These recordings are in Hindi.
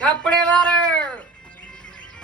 कपड़े वारो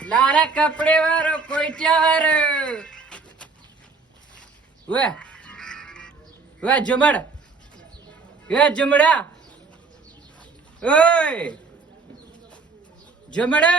लारा कपड़े वारो कोइटिया वारो वे जुमड़ा ओए जुमड़ा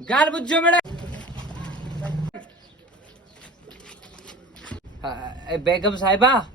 गाल बुझ जुमड़ा बेगम साहिबा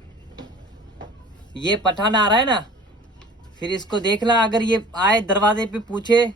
ये पठान आ रहा है ना, फिर इसको देखना, अगर ये आए दरवाजे पे पूछे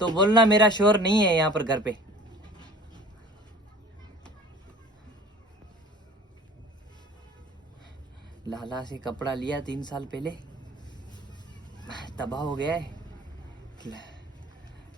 तो बोलना मेरा शोर नहीं है यहाँ पर घर पे। लाला से कपड़ा लिया 3 साल पहले, तबाह हो गया है,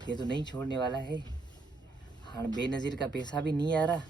ये तो नहीं छोड़ने वाला है। हाँ बेनजीर का पैसा भी नहीं आ रहा।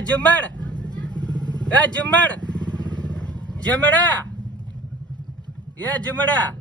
जुम्मड़ जुम्मड़ जुमड़ा ये जुमड़ा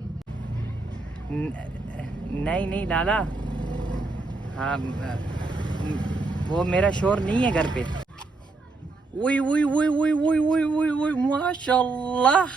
नहीं लाला, हाँ वो मेरा शोर नहीं है घर पे। उई उई उई उई उई उई उई उई माशाल्लाह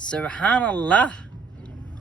सुभान अल्लाह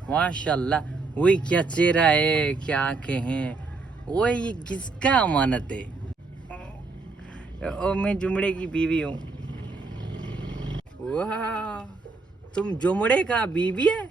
माशाल्लाह। वही क्या चेहरा है, क्या आंखें हैं, वो ये किसका अमानत है? और मैं जुमड़े की बीवी हूँ। वाह तुम जुमड़े का बीवी है?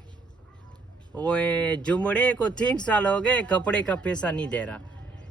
ओए जुमड़े को 3 साल हो गए कपड़े का पैसा नहीं दे रहा,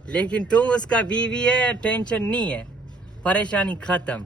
लेकिन तुम उसका बीवी है, टेंशन नहीं है, परेशानी खत्म।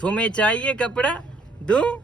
तुम्हें चाहिए कपड़ा दूं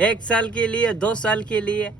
1 साल के लिए 2 साल के लिए?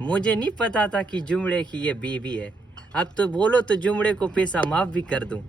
मुझे नहीं पता था कि जुमड़े की ये बीवी है। अब तो बोलो तो जुमड़े को पैसा माफ भी कर दूं।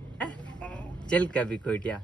चल कभी कोटिया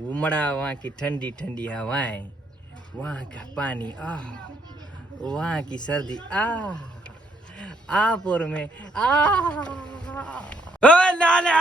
उमड़ा, वहाँ की ठंडी ठंडी हवाएं, वहाँ का पानी, वहाँ की सर्दी, आप और मैं, ओ लाला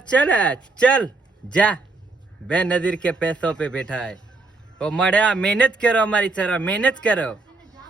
चल जा, बेनजीर के पैसों पे बैठा है। ओ मड़ा मेहनत करो, हमारी तरह मेहनत करो,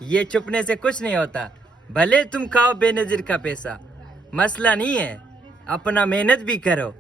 ये चुपने से कुछ नहीं होता। भले तुम खाओ बेनजीर का पैसा, मसला नहीं है, अपना मेहनत भी करो।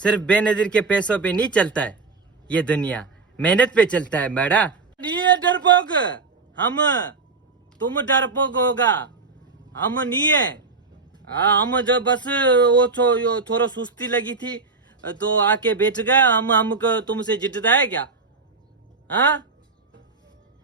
सिर्फ बेनजीर के पैसों पे नहीं चलता है ये दुनिया, मेहनत पे चलता है बड़ा। नहीं है डरपोक हम, तुम डरपोक होगा, हम नहीं है। हम जो बस वो थोड़ा सुस्ती लगी थी तो आके बैठ गए। हमको तुमसे जिटता है क्या? हाँ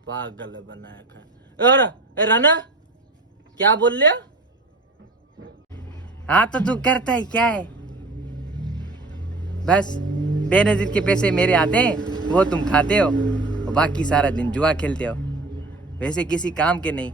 पागल बनाया खा। और राना क्या बोल लिया? हाँ तो तू करता है क्या है? बस बेनजीर के पैसे मेरे आते हैं, वो तुम खाते हो, और बाकी सारा दिन जुआ खेलते हो, वैसे किसी काम के नहीं।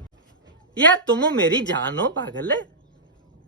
यार तुम मेरी जान हो पागल है,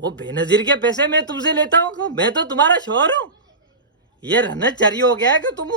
वो बेनजीर के पैसे मैं तुमसे लेता हूँ? मैं तो तुम्हारा शोहर हूँ। ये रहना चरी हो गया है कि तुम?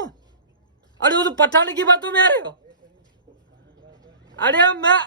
अरे वो तो पठाने की बातों में आ रहे हो। अरे मैं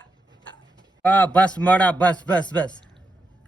बस मड़ा बस।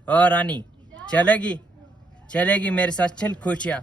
और रानी चलेगी मेरे साथ, चल कोटिया।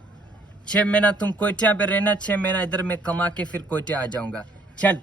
6 महीना तुम कोटिया पे रहना, 6 महीना इधर मैं कमा के फिर कोटिया आ जाऊंगा। चल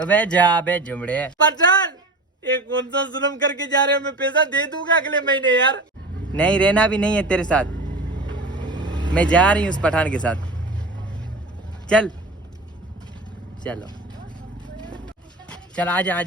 अबे जा बे जुमड़े। पठान ये कौन सा जुल्म करके जा रहे हो? मैं पैसा दे दूंगा अगले महीने यार। नहीं रहना भी नहीं है तेरे साथ, मैं जा रही हूँ उस पठान के साथ। चलो चल आजा।